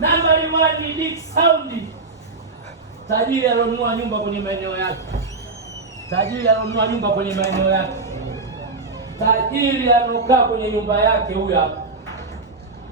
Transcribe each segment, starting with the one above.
Nambari 1 Dick Sound. Tajiri alionunua nyumba kwenye maeneo yake. Tajiri alionunua nyumba kwenye maeneo yake. Tajiri anokaa kwenye nyumba yake huyu hapa.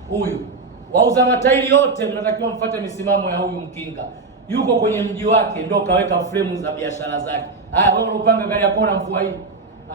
Huyu. Wauza matairi yote mnatakiwa mfuate misimamo ya huyu mkinga. Yuko kwenye mji wake ndio kaweka fremu za biashara zake. Haya wewe unapanga gari yako na mvua hii.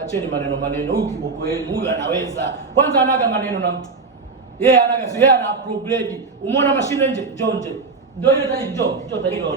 Acheni maneno. Huyu kiboko yenu, huyu anaweza. Kwanza anaga maneno na mtu. Yeye anaga sio yeye ana upgrade. Umeona mashine nje? Jonje. Ndio ile tajiri njoo tajiri wao.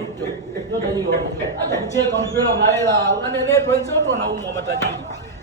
Njoo tajiri wao. Acha kucheka mpira una hela, unanenepa wenzao wanaumwa matajiri.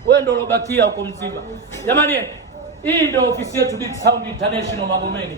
Wewe ndio ulobakia huko mzima. Jamani, hii ndio ofisi yetu Dick Sound International Magomeni.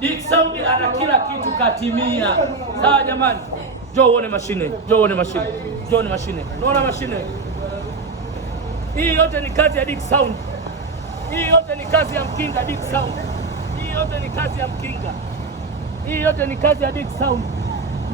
Dick Sound ana kila kitu katimia. Sawa jamani? Njoo uone mashine. Unaona mashine? Hii yote ni kazi ya Dick Sound. Hii yote ni kazi ya mkinga Dick Sound. Hii yote ni kazi ya Dick Sound.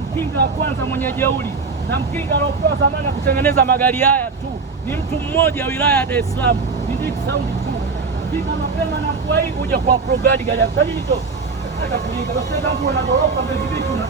Mkinga wa kwanza mwenye jeuri na mkinga aliopewa zamani ya kutengeneza magari haya tu ni mtu mmoja wilaya ya Dar es Salaam, ni Dick Sound tu. Mkinga mapema na mvua hii kuja kwa progradi gari yako. Tajiri tu. Hata kulinga basi tangu na gorofa mbele vitu na.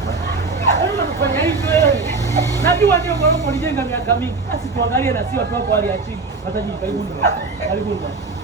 Unafanya hivyo wewe. Najua ndio gorofa ulijenga miaka mingi. Basi tuangalie na si watu wako hali ya chini. Matajiri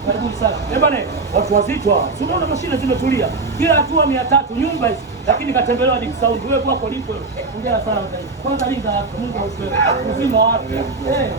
karibuni sana. Bwana, watu wazito. Unaona mashine zimetulia. Kila hatua 300 nyumba hizi. Lakini katembelewa Dick Sound. Wewe kwako lipo. Hongera sana mtaji. Kwanza linga hapo. Mungu ausiwe. Uzima watu.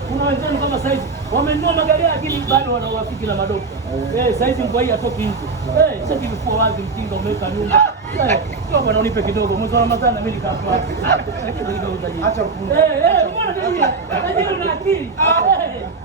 Kuna wenzenu kama saizi wamenunua magari lakini bado wana urafiki na madokta. Saizi mvua hii atoki nje. Sasa kifua wazi mkinga umeweka nyumba. Kwa bwana unipe kidogo. Mwezi wa Ramadhani na mimi nikafa. Acha kufunga. Umeona tajiri? Tajiri una akili.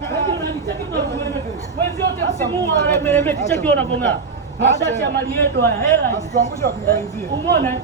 Tajiri unanicheki kwa mwezi wote msimu wa meremeti cheki unavong'aa. Mashati ya Maliedo haya hela. Asituangushe wakianzia. Umeona?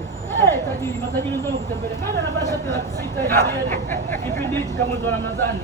Tajiri, matajiri ndio kutembelea. Maana anavaa shati la 6 ile kipindi hiki cha mwezi wa Ramadhani.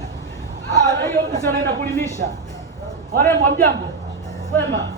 Hiyo mtu anaenda kulimisha. Wale mwamjambo. Wema.